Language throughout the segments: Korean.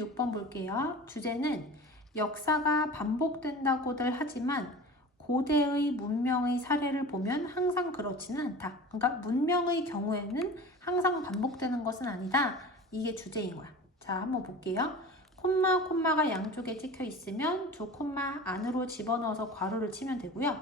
86번 볼게요. 주제는 역사가 반복된다고들 하지만 고대의 문명의 사례를 보면 항상 그렇지는 않다. 그러니까 문명의 경우에는 항상 반복되는 것은 아니다. 이게 주제인 거야. 자, 한번 볼게요. 콤마가 양쪽에 찍혀 있으면 두 콤마 안으로 집어넣어서 괄호를 치면 되고요.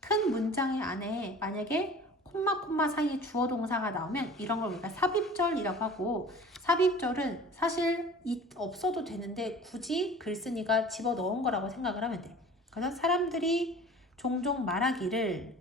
큰 문장의 안에 만약에 콤마 사이에 주어 동사가 나오면 이런 걸 우리가 삽입절이라고 하고, 삽입절은 사실 없어도 되는데 굳이 글쓴이가 집어넣은 거라고 생각을 하면 돼. 그래서 사람들이 종종 말하기를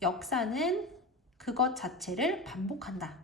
역사는 그것 자체를 반복한다.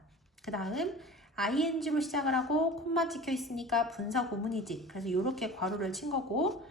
그 다음 ing로 시작을 하고 콤마 찍혀 있으니까 분사구문이지. 그래서 이렇게 괄호를 친 거고,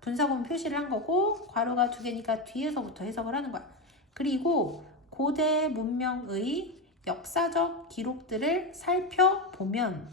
분사구문 표시를 한 거고, 괄호가 두 개니까 뒤에서부터 해석을 하는 거야. 그리고 고대 문명의 역사적 기록들을 살펴보면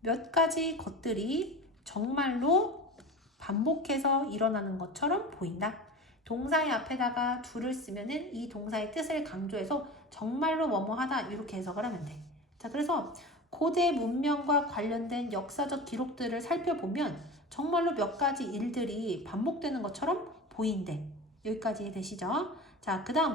몇 가지 것들이 정말로 반복해서 일어나는 것처럼 보인다. 동사의 앞에다가 do를 쓰면은 이 동사의 뜻을 강조해서 정말로 뭐뭐하다 이렇게 해석을 하면 돼. 자, 그래서 고대 문명과 관련된 역사적 기록들을 살펴보면 정말로 몇 가지 일들이 반복되는 것처럼 보인대. 여기까지 되시죠? 자, 그 다음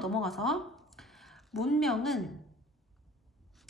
넘어가서 문명은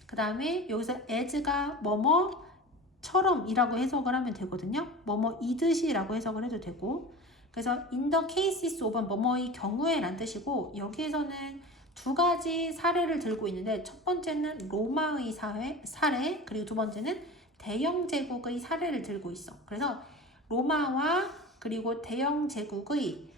그 다음에 여기서 as가 뭐뭐처럼 이라고 해석을 하면 되거든요. 뭐뭐이듯이 라고 해석을 해도 되고, 그래서 in the cases of 뭐뭐의 경우에 란 뜻이고, 여기에서는 두 가지 사례를 들고 있는데 첫 번째는 로마의 사례, 그리고 두 번째는 대영 제국의 사례를 들고 있어. 그래서 로마와 그리고 대영 제국의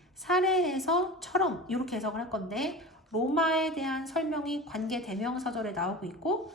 사례에서처럼 이렇게 해석을 할 건데, 로마에 대한 설명이 관계 대명사절에 나오고 있고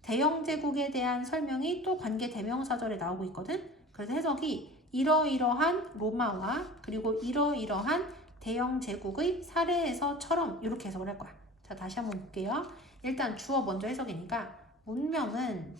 대영 제국에 대한 설명이 또 관계 대명사절에 나오고 있거든. 그래서 해석이 이러이러한 로마와 그리고 이러이러한 대영 제국의 사례에서처럼 이렇게 해석을 할 거야. 자, 다시 한번 볼게요. 일단 주어 먼저 해석이니까 문명은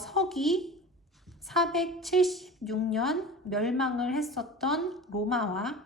서기 476년 멸망을 했었던 로마와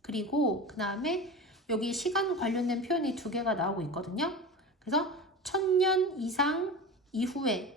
그리고 그 다음에 여기 시간 관련된 표현이 두 개가 나오고 있거든요. 그래서 1000년 이상 이후에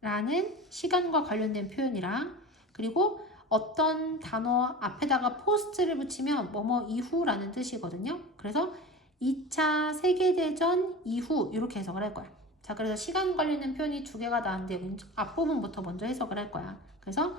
라는 시간과 관련된 표현이랑, 그리고 어떤 단어 앞에다가 포스트를 붙이면 뭐뭐 이후라는 뜻이거든요. 그래서 2차 세계대전 이후 이렇게 해석을 할 거야. 자, 그래서 시간 관련된 표현이 두 개가 나왔는데 앞부분부터 먼저 해석을 할 거야. 그래서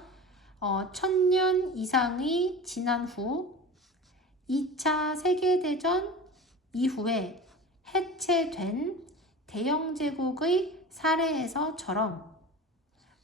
1000년 이상이 지난 후 2차 세계대전 이후에 해체된 대영제국의 사례에서처럼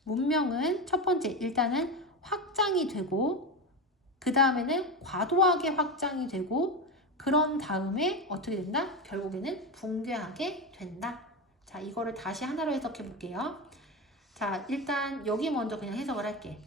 문명은 첫 번째 일단은 확장이 되고 그 다음에는 과도하게 확장이 되고 그런 다음에 어떻게 된다? 결국에는 붕괴하게 된다. 자, 이거를 다시 하나로 해석해 볼게요. 자, 일단 여기 먼저 그냥 해석을 할게.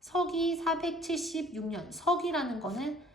서기 476년, 서기라는 거는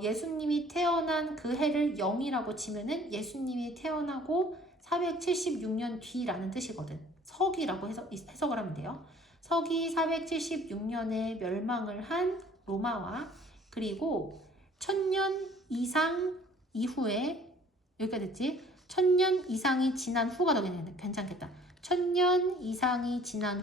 예수님이 태어난 그 해를 0이라고 치면은 예수님이 태어나고 476년 뒤라는 뜻이거든. 서기라고 해석을 하면 돼요. 서기 476년에 멸망을 한 로마와 그리고 1000년 이상 이후에, 여기가 됐지? 1000년 이상이 지난 후가 더 괜찮겠다. 1000년 이상이 지난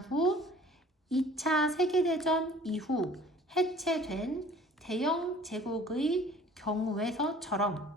후 2차 세계대전 이후 해체된 대영 제국의 경우에서처럼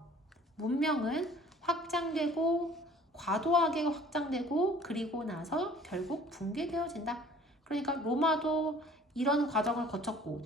문명은 확장되고 과도하게 확장되고 그리고 나서 결국 붕괴되어진다. 그러니까 로마도 이런 과정을 거쳤고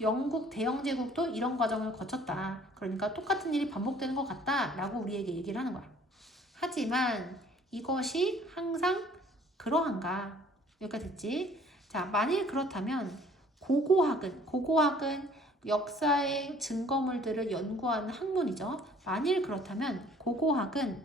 영국 대영 제국도 이런 과정을 거쳤다. 그러니까 똑같은 일이 반복되는 것 같다 라고 우리에게 얘기를 하는 거야. 하지만 이것이 항상 그러한가? 여기까지 됐지? 자, 만일 그렇다면 고고학은 역사의 증거물들을 연구하는 학문이죠. 만일 그렇다면 고고학은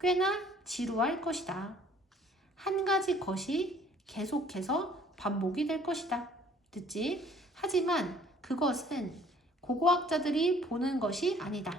꽤나 지루할 것이다. 한 가지 것이 계속해서 반복이 될 것이다. 듣지? 하지만 그것은 고고학자들이 보는 것이 아니다.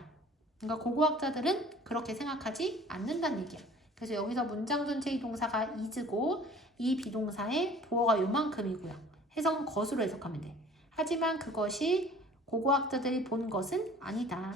그러니까 고고학자들은 그렇게 생각하지 않는다는 얘기야. 그래서 여기서 문장 전체의 동사가 is고 이 비동사의 보어가 요만큼이고요. 해석은 것으로 해석하면 돼. 하지만 그것이 고고학자들이 본 것은 아니다.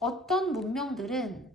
어떤 문명들은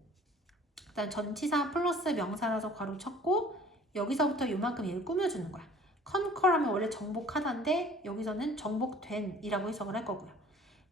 일단 전치사 플러스 명사라서 괄호 쳤고 여기서부터 요만큼 얘를 꾸며주는 거야. conquer하면 원래 정복하다인데 여기서는 정복된이라고 해석을 할 거고요.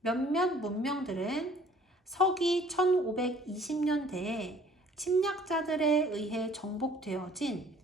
몇몇 문명들은 서기 1520년대에 침략자들에 의해 정복되어진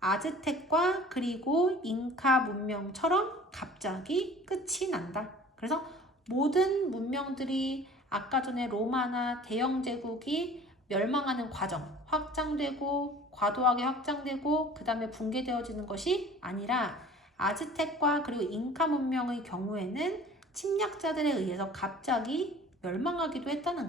아즈텍과 그리고 잉카 문명처럼 갑자기 끝이 난다. 그래서 모든 문명들이 아까 전에 로마나 대영 제국이 멸망하는 과정, 확장되고 과도하게 확장되고 그 다음에 붕괴되어지는 것이 아니라 아즈텍과 그리고 잉카 문명의 경우에는 침략자들에 의해서 갑자기 멸망하기도 했다는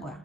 거야.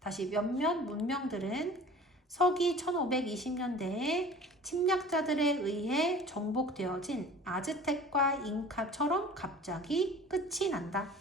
다시 몇몇 문명들은 서기 1520년대에 침략자들에 의해 정복되어진 아즈텍과 잉카처럼 갑자기 끝이 난다.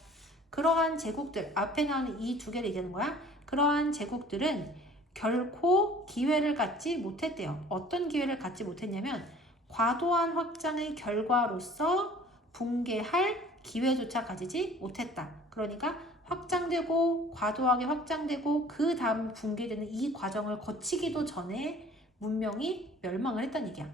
그러한 제국들, 앞에 나오는 이 두 개를 얘기하는 거야. 그러한 제국들은 결코 기회를 갖지 못했대요. 어떤 기회를 갖지 못했냐면 과도한 확장의 결과로서 붕괴할 기회조차 가지지 못했다. 그러니까 확장되고 과도하게 확장되고 그 다음 붕괴되는 이 과정을 거치기도 전에 문명이 멸망을 했다는 얘기야.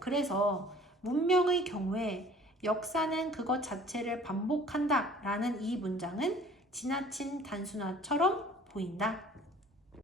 그래서 문명의 경우에 역사는 그것 자체를 반복한다 라는 이 문장은 지나친 단순화처럼 보인다.